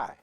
Hi,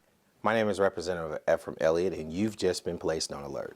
my name is Representative F from Elliott, and you've just been placed on alert.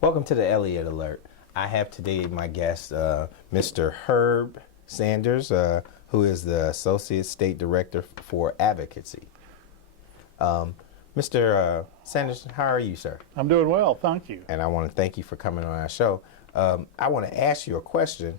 Welcome to the Elliott Alert. I have today my guest, Mr. Herb Sanders, who is the Associate State Director for Advocacy. Mr. Sanderson, how are you, sir? I'm doing well, thank you. And I want to thank you for coming on our show. I want to ask you a question.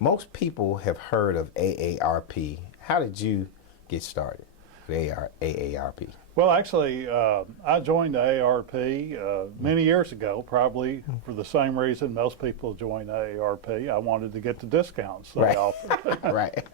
Most people have heard of AARP. How did you get started with AARP? Well, actually, I joined the AARP many years ago, probably for the same reason most people join AARP. I wanted to get the discounts they offered. Right.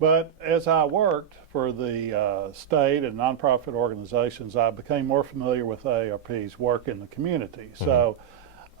But as I worked for the state and nonprofit organizations, I became more familiar with AARP's work in the community. So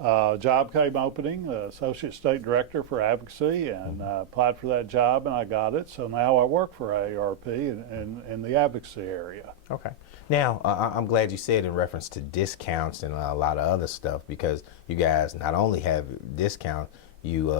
a job came opening, Associate State Director for Advocacy, and I applied for that job and I got it. So now I work for AARP in the advocacy area. Okay. Now, I'm glad you said in reference to discounts and a lot of other stuff, because you guys not only have discounts, you,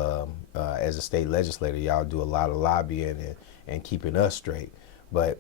as a state legislator, y'all do a lot of lobbying and keeping us straight. But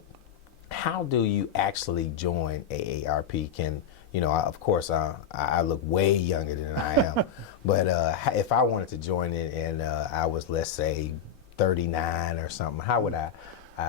how do you actually join AARP? Of course, I look way younger than I am, but if I wanted to join it and I was, let's say, 39 or something, how would I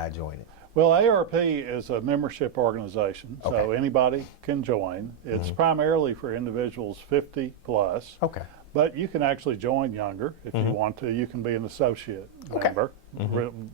join it? Well, AARP is a membership organization, so Okay. anybody can join. It's primarily for individuals 50 plus. Okay. But you can actually join younger if you want to. You can be an associate member,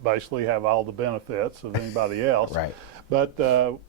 basically have all the benefits of anybody else. Right. But you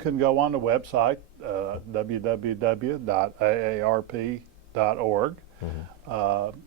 can go on the website, www.aarp.org,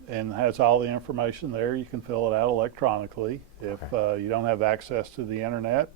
and has all the information there. You can fill it out electronically. If you don't have access to the internet,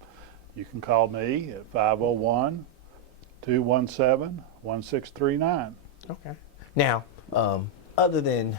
you can call me at 501-217-1639. Okay. Now, other than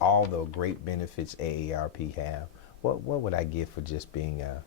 all the great benefits AARP have, what would I get for just being a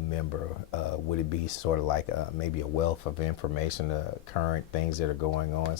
member? Would it be sort of like maybe a wealth of information, current things that are going on?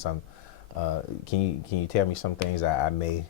Can you tell me some things I may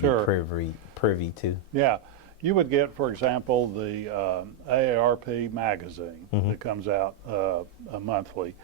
be privy to? Yeah. You would get, for example, the AARP magazine that comes out monthly,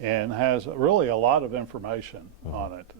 and has really a lot of information on it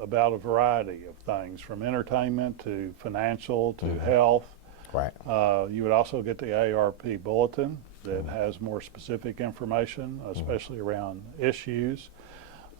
about a variety of things, from entertainment to financial to health. Right. You would also get the AARP bulletin that has more specific information, especially around issues.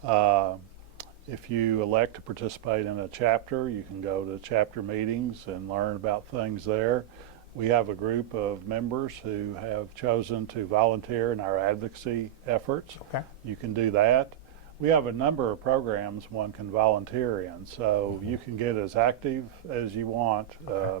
If you elect to participate in a chapter, you can go to chapter meetings and learn about things there. We have a group of members who have chosen to volunteer in our advocacy efforts. Okay. You can do that. We have a number of programs one can volunteer in, so you can get as active as you want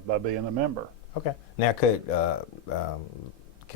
by being a member. Okay. Now, could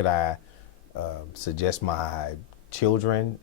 I suggest my children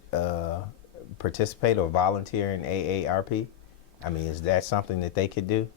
participate or volunteer in AARP? I mean, is that something that they could do?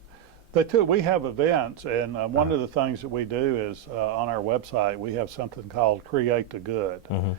We have events, and one of the things that we do is on our website we have something called Create the Good, and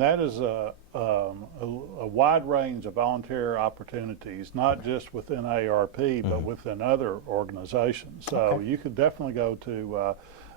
that is a wide range of volunteer opportunities, not just within AARP, but within other organizations. So you could definitely go to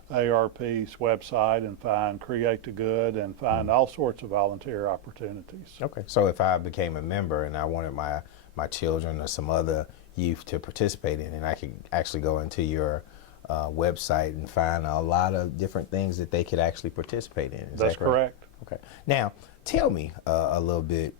AARP's website and find Create the Good and find all sorts of volunteer opportunities. Okay. So if I became a member and I wanted my children or some other youth to participate in, and I could actually go into your website and find a lot of different things that they could actually participate in. Is That's that correct? correct. Okay. Now, tell me a little bit,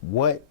what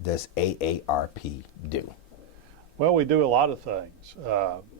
does AARP do? Well, we do a lot of things.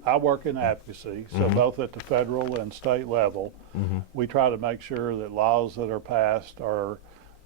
I work in advocacy, so both at the federal and state level, we try to make sure that laws that are passed are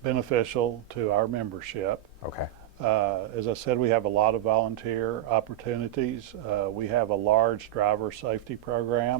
beneficial to our membership. Okay. As I said, we have a lot of volunteer opportunities. We have a large driver safety program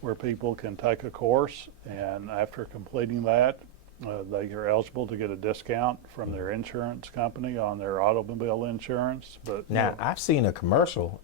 where people can take a course, and after completing that, they are eligible to get a discount from their insurance company on their automobile insurance. But now, I've seen a commercial,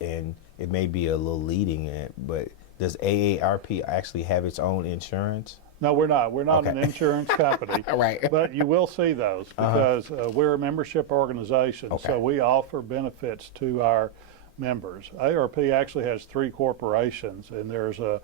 and it may be a little leading, but does AARP actually have its own insurance? No, we're not. We're not Okay. an insurance company. Right. But you will see those because we're a membership organization. Okay. So we offer benefits to our members. ARP actually has 3 corporations, and there's a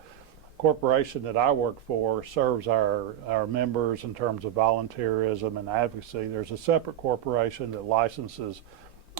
corporation that I work for serves our members in terms of volunteerism and advocacy. There's a separate corporation that licenses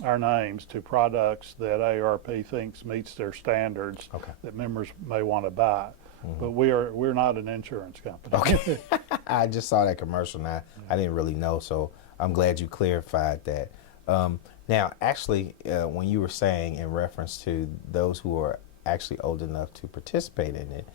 our names to products that ARP thinks meets their standards that members may want to buy. But we're not an insurance company. Okay. I just saw that commercial now. I didn't really know, so I'm glad you clarified that. Now, actually, when you were saying in reference to those who are actually old enough to participate in it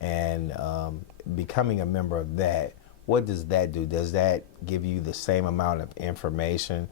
and becoming a member of that, what does that do? Does that give you the same amount of information?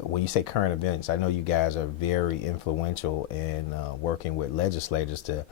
When you say current events, I know you guys are very influential in working with legislators to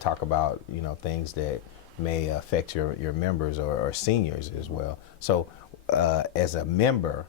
talk about, you know, things that may affect your members or seniors as well. So as a member,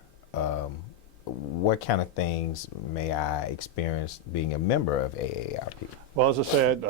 what kind of things may I experience being a member of AARP? Well, as I said,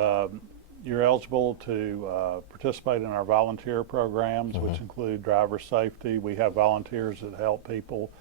you're eligible to participate in our volunteer programs, which include driver safety. We have volunteers that help people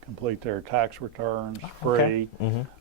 complete their tax returns free.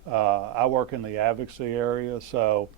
I work in the advocacy area, so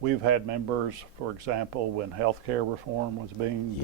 we've had members, for example, when healthcare reform was being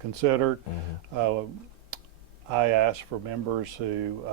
considered, I asked for members who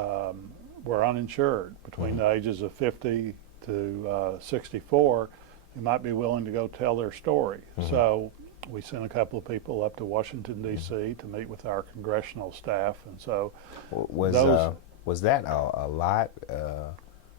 were uninsured between the ages of 50 to 64 who might be willing to go tell their story. So we sent a couple of people up to Washington, D.C. to meet with our congressional staff, and so was that a lot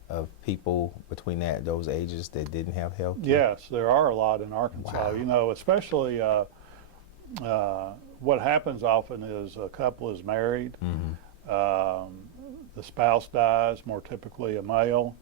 of people between those ages that didn't have health care? Yes, there are a lot in Arkansas. Wow. You know, especially what happens often is a couple is married, the spouse dies, more typically a male,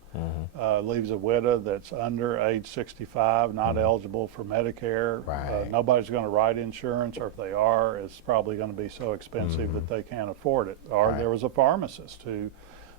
leaves a widow that's under age 65, not eligible for Medicare. Right. Nobody's going to write insurance, or if they are, it's probably going to be so expensive that they can't afford it. Or there was a pharmacist who,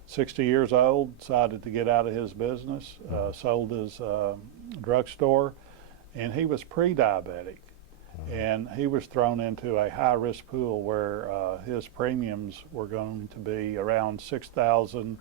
60 years old, decided to get out of his business, sold his drugstore, and he was pre-diabetic. And he was thrown into a high-risk pool where his premiums were going to be around around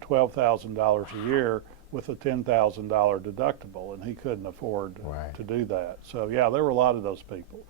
$12,000 a year with a $10,000 deductible, and he couldn't afford to do that. So yeah, there were a lot of those people.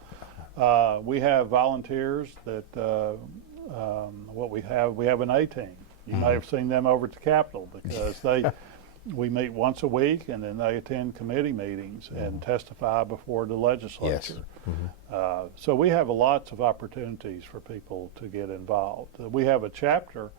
We have volunteers that we have an A-team. You may have seen them over at the Capitol because we meet once a week, and then they attend committee meetings and testify before the legislature. So we have lots of opportunities for people to get involved. We have a chapter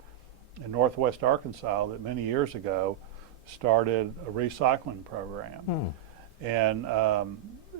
in Northwest Arkansas that many years ago started a recycling program. And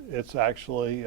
it's actually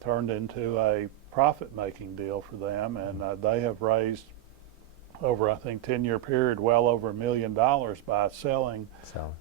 turned into a profit-making deal for them, and they have raised over, I think, 10-year period, well over $1 million by selling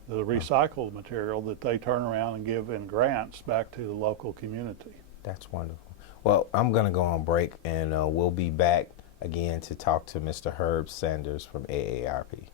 the recycled material that they turn around and give in grants back to the local community. That's wonderful. Well, I'm going to go on break, and we'll be back again to talk to Mr. Herb Sanders from AARP.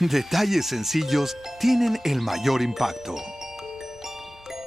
Detalles sencillos tienen el mayor impacto.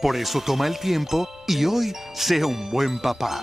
Por eso toma el tiempo y hoy sea un buen papá.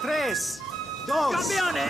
¡Tres! ¡Dos! ¡Campeones!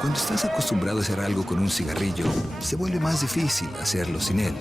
Cuando estás acostumbrado a hacer algo con un cigarrillo, se vuelve más difícil hacerlo sin él.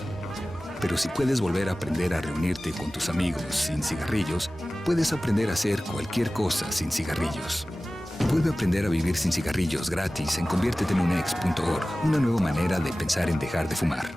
Pero si puedes volver a aprender a reunirte con tus amigos sin cigarrillos, puedes aprender a hacer cualquier cosa sin cigarrillos. Vuelve a aprender a vivir sin cigarrillos gratis en convierteteunex.org, una nueva manera de pensar en dejar de fumar.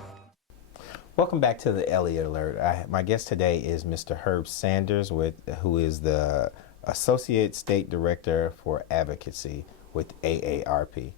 Welcome back to the Elliott Alert. My guest today is Mr. Herb Sanders, who is the Associate State Director for Advocacy with AARP.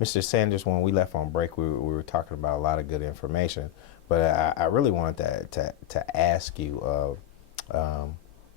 Mr. Sanders, when we left on break, we were talking about a lot of good information. But I really wanted to ask you,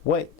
What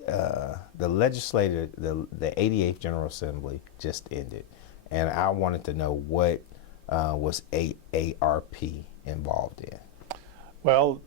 the legislature, the 88th General Assembly just ended, and I wanted to know what was AARP involved in. Well,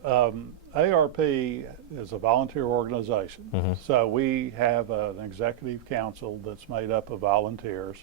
ARP is a volunteer organization, so we have an executive council that's made up of volunteers,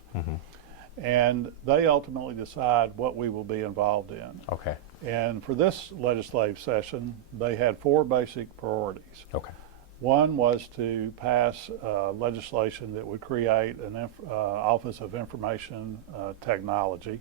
and they ultimately decide what we will be involved in. Okay. And for this legislative session, they had 4 basic priorities. Okay. One was to pass legislation that would create an Office of Information Technology.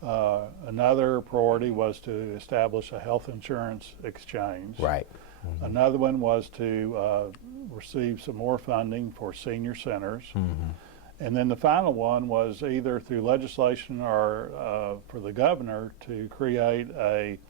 Another priority was to establish a health insurance exchange. Right. Another one was to receive some more funding for senior centers. And then the final one was either through legislation or for the governor to create a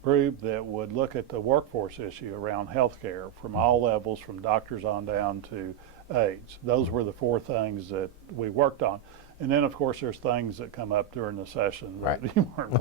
group that would look at the workforce issue around health care from all levels, from doctors on down to aides. Those were the 4 things that we worked on. And then, of course, there's things that come up during the session that you weren't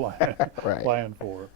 planned for.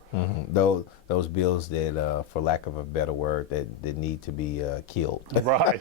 Those bills that, for lack of a better word, that need to be killed. Right.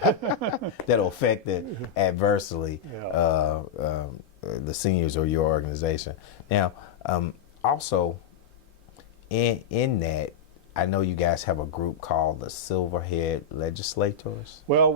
That'll affect it adversely, the seniors or your organization. Now, also, in that, I know you guys have a group called the Silverhead Legislators. Well,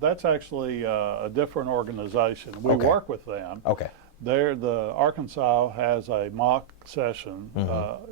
that's actually a different organization. We work with them. Okay. The Arkansas has a mock session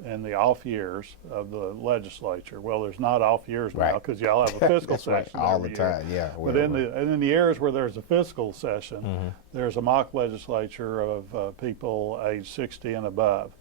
in the off years of the legislature. Well, there's not off years now because y'all have a fiscal session all the every time. year. Yeah. But in the years where there's a fiscal session, there's a mock legislature of people age 60 and above.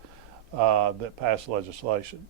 That pass legislation.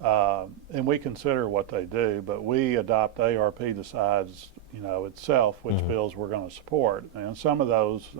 And we consider what they do, but we adopt, ARP decides, itself which bills we're going to support. And some of those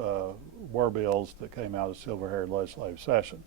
were bills that came out of Silver-Haired legislative session.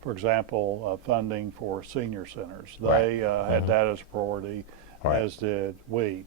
For example, funding for senior centers. They had that as a priority, as did we.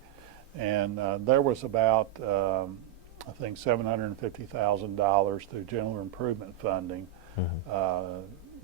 And there was about, I think, $750,000 through general improvement funding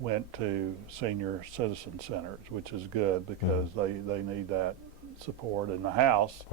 went to senior citizen centers, which is good because they need that support. In the House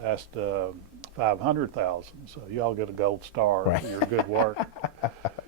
passed $500,000, so y'all get a gold star for your good work.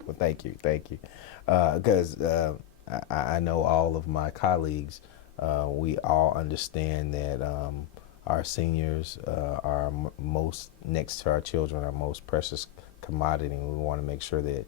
Well, thank you, because I know all of my colleagues, we all understand that our seniors are most, next to our children, our most precious commodity, and we want to make sure that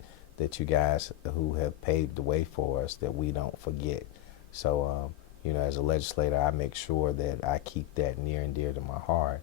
you guys who have paved the way for us, that we don't forget. So, as a legislator, I make sure that I keep that near and dear to my heart.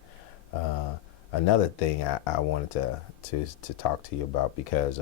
Another thing I wanted to talk to you about, because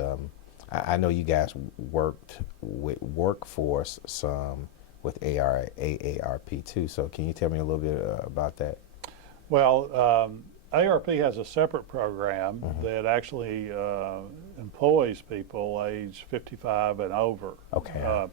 I know you guys worked with workforce some with AARP too. So can you tell me a little bit about that? Well, ARP has a separate program that actually employs people age 55 and over,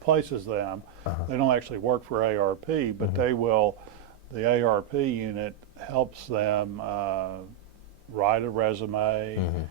places them. They don't actually work for ARP, but they will, the ARP unit helps them write a resume,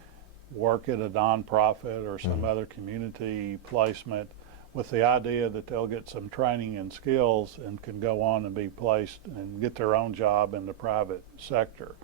work at a nonprofit or some other community placement, with the idea that they'll get some training and skills and can go on and be placed and get their own job in the private sector.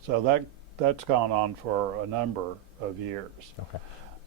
So that's gone on for a number of years.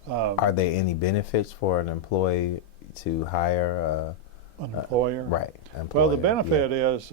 Are there any benefits for an employee to hire an employer? Employer, well, the benefit is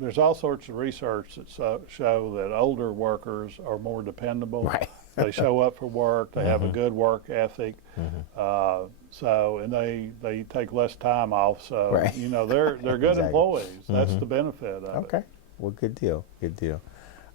there's all sorts of research that show that older workers are more dependable. They show up for work. They have a good work ethic. And they take less time off. So they're good employees. That's the benefit of it. Well, good deal. Good deal.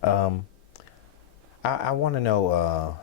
I want to know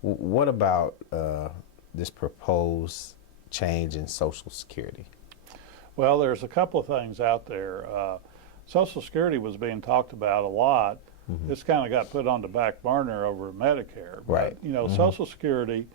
what about this proposed change in Social Security? Well, there's a couple of things out there. Social Security was being talked about a lot. It's kind of got put on the back burner over Medicare. But, Social Security,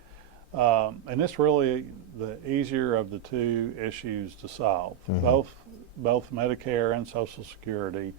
and it's really the easier of the two issues to solve. Both Medicare and Social Security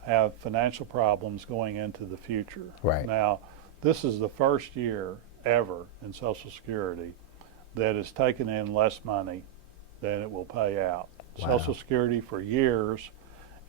have financial problems going into the future. Now, this is the first year ever in Social Security that has taken in less money than it will pay out. Social Security for years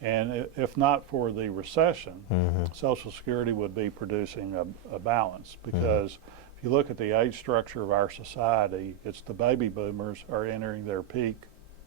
And if not for the recession, Social Security would be producing a balance, because if you look at the age structure of our society, it's the baby boomers are entering their peak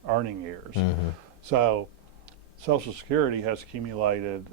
earning years. So Social Security has accumulated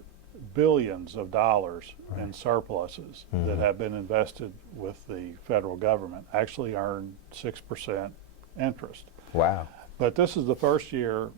billions of dollars in surpluses that have been invested with the federal government, actually earned 6% interest. Wow. But this is the first year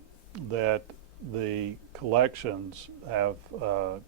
that the collections have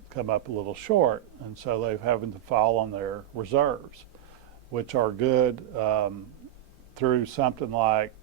come up a little short, and so they've having to fall on their reserves, which are good through something like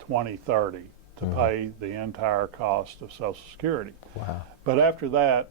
2030 to pay the entire cost of Social Security. Wow. But after that,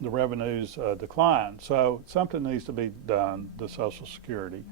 the revenues decline. So something needs to be done to Social Security.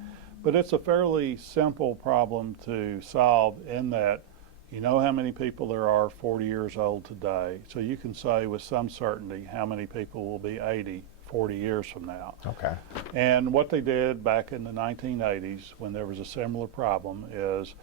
But it's a fairly simple problem to solve, in that you know how many people there are 40 years old today. So you can say with some certainty how many people will be 80 40 years from now. Okay. And what they did back in the 1980s, when there was a similar problem, is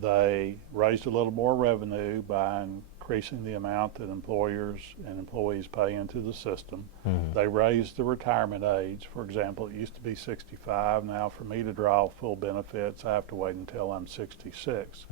they raised a little more revenue by increasing the amount that employers and employees pay into the system. They raised the retirement age. For example, it used to be 65. Now for me to draw full benefits, I have to wait until I'm 66.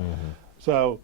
So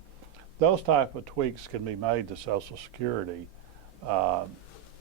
those type of tweaks can be made to Social Security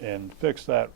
and fix that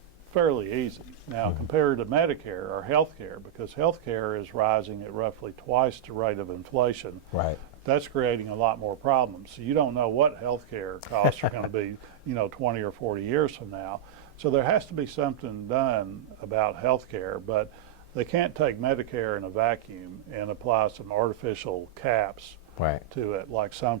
fairly easy. Now compared to Medicare or health care, because health care is rising at roughly twice the rate of inflation, Right. that's creating a lot more problems. So you don't know what health care costs are going to be, 20 or 40 years from now. So there has to be something done about health care, but they can't take Medicare in a vacuum and apply some artificial caps Right. to it like some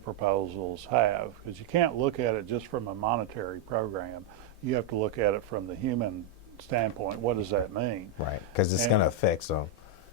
proposals have, because you can't look at it just from a monetary program. You have to look at it from the human standpoint. What does that mean? Right. Because it's going to affect some.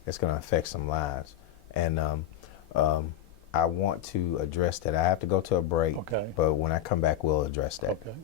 It's going to affect some lives. And I want to address that. I have to go to a break. Okay. But when I come back, we'll address that. Okay.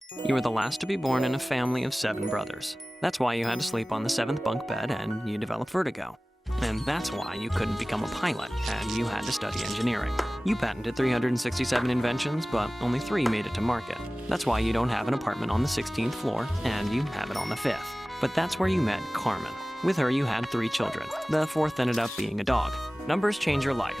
You were the last to be born in a family of 7 brothers. That's why you had to sleep on the 7th bunk bed and you developed vertigo. And that's why you couldn't become a pilot and you had to study engineering. You patented 367 inventions, but only 3 made it to market. That's why you don't have an apartment on the 16th floor and you have it on the 5th. But that's where you met Carmen. With her, you had 3 children. The 4th ended up being a dog. Numbers change your life.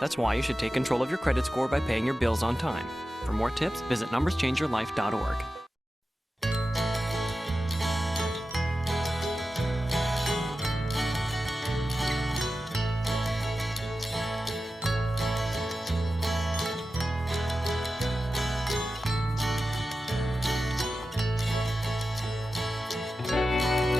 That's why you should take control of your credit score by paying your bills on time. For more tips, visit numberschangeyourlife.org.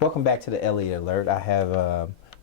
Welcome back to the Elliott Alert. I have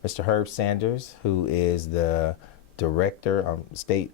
Mr. Herb Sanders, who is the director,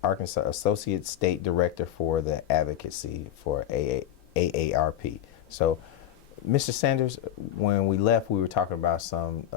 Arkansas Associate State Director for the Advocacy for AARP. So, Mr. Sanders, when we left, we were talking about some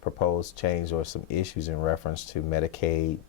proposed change or some issues in reference to Medicaid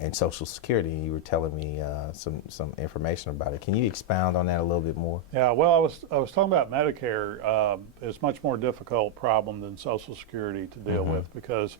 and Social Security, and you were telling me some information about it. Can you expound on that a little bit more? Yeah, well, I was talking about Medicare. It's a much more difficult problem than Social Security to deal with, because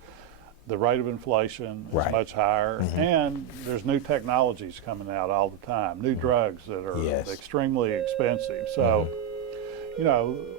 the rate of inflation is much higher, and there's new technologies coming out all the time, new drugs that are extremely expensive. So,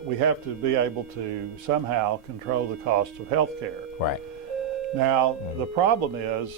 we have to be able to somehow control the cost of health care. Right. Now, the problem is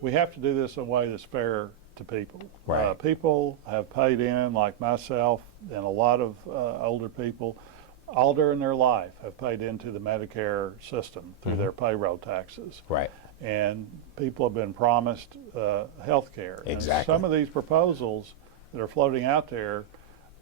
we have to do this in a way that's fair to people. Right. People have paid in, like myself and a lot of older people, all during their life have paid into the Medicare system through their payroll taxes. Right. And people have been promised health care. Exactly. And some of these proposals that are floating out there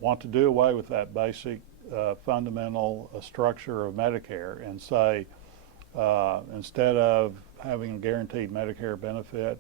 want to do away with that basic fundamental structure of Medicare and say, instead of having a guaranteed Medicare benefit,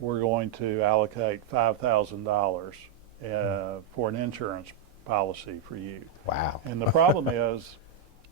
we're going to allocate $5,000 for an insurance policy for you. Wow. And the problem is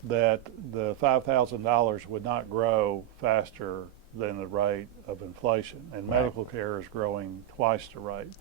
that the $5,000 would not grow faster than the rate of inflation, and medical care is growing twice the rate.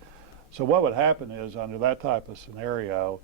So what would happen is, under that type of scenario,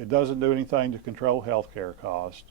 It doesn't do anything to control health care costs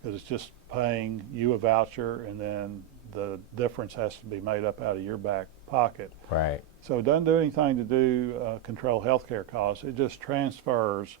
because it's just paying you a voucher and then the difference has to be made up out of your back pocket. Right. So it doesn't do anything to do control health care costs. It just transfers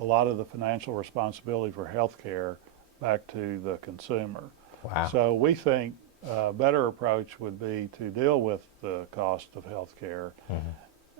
a lot of the financial responsibility for health care back to the consumer. Wow. So we think a better approach would be to deal with the cost of health care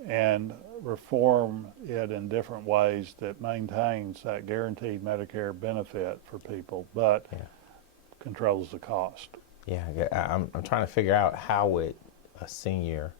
and reform it in different ways that maintains that guaranteed Medicare benefit for people, but controls the cost. Yeah, I'm trying to figure out how would a senior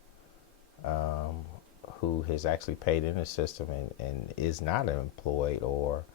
who has actually paid in the system and is not employed, or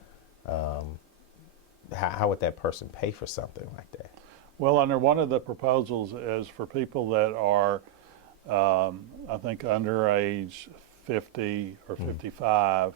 how would that person pay for something like that? Well, under one of the proposals is for people that are, I think, under age 50 or 55,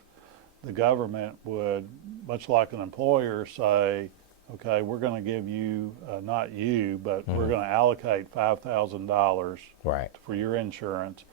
the government would, much like an employer, say, okay, we're going to give you, not you, but we're going to allocate $5,000 for your insurance,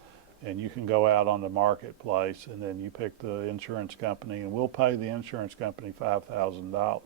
and you can go out on the marketplace and then you pick the insurance company and we'll pay the insurance company $5,000.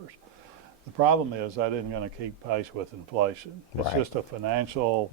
The problem is that isn't going to keep pace with inflation. It's just a financial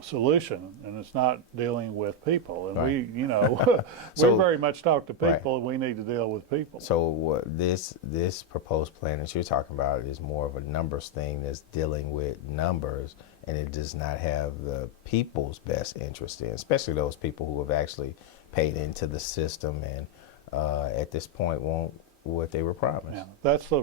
solution, and it's not dealing with people. And we, you know, we very much talk to people, and we need to deal with people. So this proposed plan that you're talking about is more of a numbers thing that's dealing with numbers, and it does not have the people's best interest in, especially those people who have actually paid into the system and at this point won't what they were promised. Yeah, that's the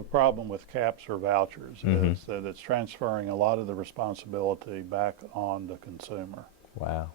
problem with caps or vouchers, is that it's transferring a lot of the responsibility back on the consumer. Wow.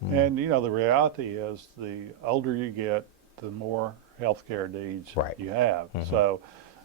And you know, the reality is the older you get, the more health care needs you have. So,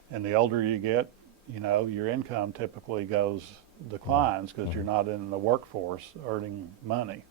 and the older you get, you know, your income typically declines because you're not in the workforce earning money.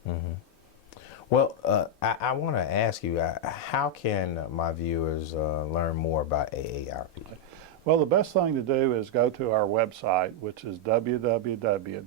Well, I want to ask you, how can my viewers learn more about AARP? Well, the best thing to do is go to our website, which is www.aarp.org.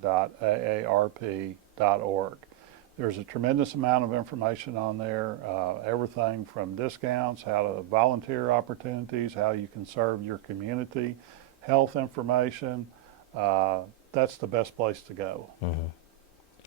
There's a tremendous amount of information on there, everything from discounts, how to volunteer opportunities, how you can serve your community, health information. That's the best place to go.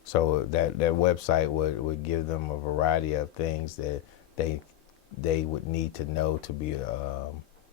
So that website would give them a variety of things that they would need to know to be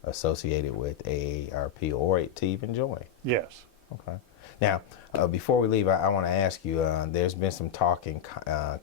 associated with AARP or to even join. Yes. Okay. Now, before we leave, I want to ask you, there's been some talk in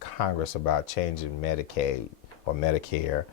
Congress about changing Medicaid or Medicare.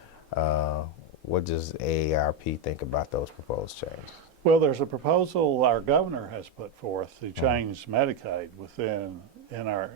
What does AARP think about those proposed changes? Well, there's a proposal our governor has put forth to change Medicaid within our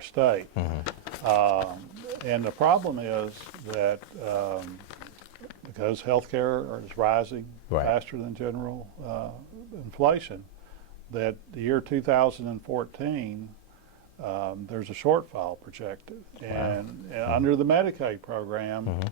state. And the problem is that because healthcare is rising faster than general inflation, that the year 2014, there's a shortfall projected. And under the Medicaid program,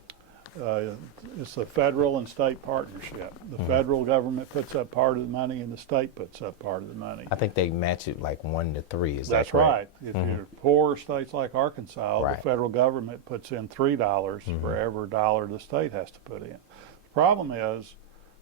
it's a federal and state partnership. The federal government puts up part of the money and the state puts up part of the money. I think they match it like 1 to 3. Is That's that correct? right. If you're poor states like Arkansas, the federal government puts in $3 for every dollar the state has to put in. The problem is,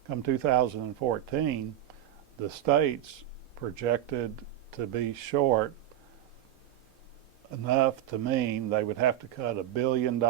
come 2014, the states projected to be short enough to mean they would have to cut $1 billion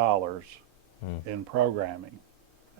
in programming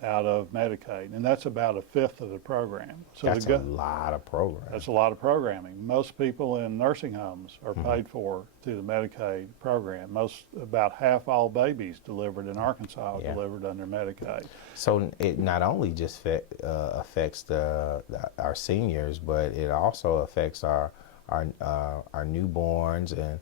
out of Medicaid, and that's about 1/5 of the program. So that's a lot of programming. That's a lot of programming. Most people in nursing homes are paid for through the Medicaid program. About half all babies delivered in Arkansas are delivered under Medicaid. So it not only just affects our seniors, but it also affects our newborns and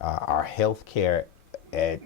our health care at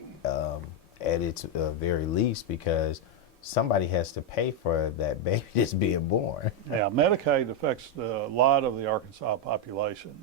its very least, because somebody has to pay for that baby that's being born. Yeah, Medicaid affects a lot of the Arkansas population.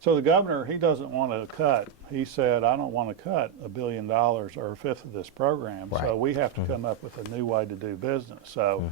So the governor, he doesn't want to cut. He said, I don't want to cut $1 billion or 1/5 of this program. So we have to come up with a new way to do business. So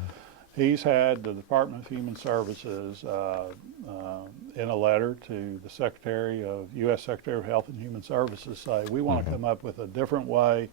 he's had the Department of Human Services in a letter to the U.S. Secretary of Health and Human Services say, we want to come up with a different way